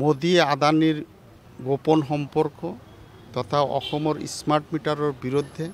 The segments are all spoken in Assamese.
মোদী আদানিৰ গোপন সম্পৰ্ক তথা অসমৰ স্মাৰ্ট মিটাৰৰ বিৰুদ্ধে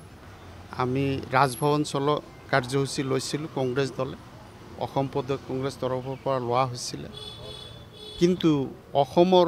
আমি ৰাজভৱন চলো কাৰ্যসূচী লৈছিলোঁ কংগ্ৰেছ দলে অসম প্ৰদেশ কংগ্ৰেছ তৰফৰ পৰা লোৱা হৈছিল কিন্তু অসমৰ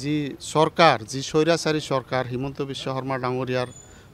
যি চৰকাৰ যি স্বৈৰাচাৰী চৰকাৰ হিমন্ত বিশ্ব শৰ্মা ডাঙৰীয়াৰ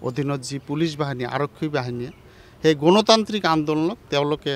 অধীনত যি পুলিচ বাহিনী আৰক্ষী বাহিনীয়ে সেই গণতান্ত্ৰিক আন্দোলনক তেওঁলোকে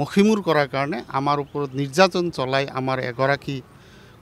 মখিমূৰ কৰাৰ কাৰণে আমাৰ ওপৰত নিৰ্যাতন চলাই আমাৰ এগৰাকী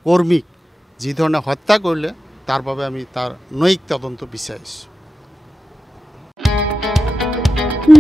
কৰ্মীক যি ধৰণে হত্যা কৰিলে তাৰ বাবে আমি তাৰ নৈতিক তদন্ত বিচাৰিছোঁ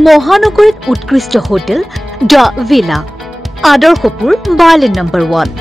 মহানগৰীত উৎকৃষ্ট hotel the villa Adarshpur bylane number 1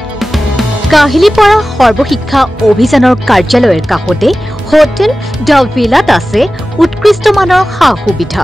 Kahilipara সৰ্বশিক্ষা অভিযানৰ কাৰ্যালয়ৰ কাষতে হোটেল দ্য ভিলাত আছে উৎকৃষ্ট মানৰ সা সুবিধা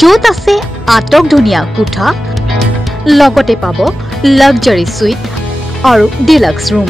য'ত আছে আটক ধুনীয়া কোঠা লগতে পাব লাক্সাৰি সুইট আৰু ডিলাক্স ৰুম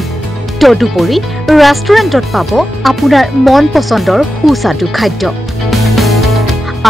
তদুপৰি ৰেষ্টুৰেণ্টত পাব আপোনাৰ মন পছন্দৰ সুস্বাদু খাদ্য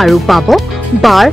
আৰু পাব বাৰ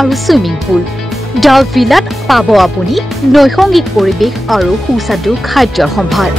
আৰু সুইমিং পুল দ্য ভিলাত পাব আপুনি নৈসংগিক পৰিৱেশ আৰু সুস্বাদু খাদ্যৰ সম্ভাৰ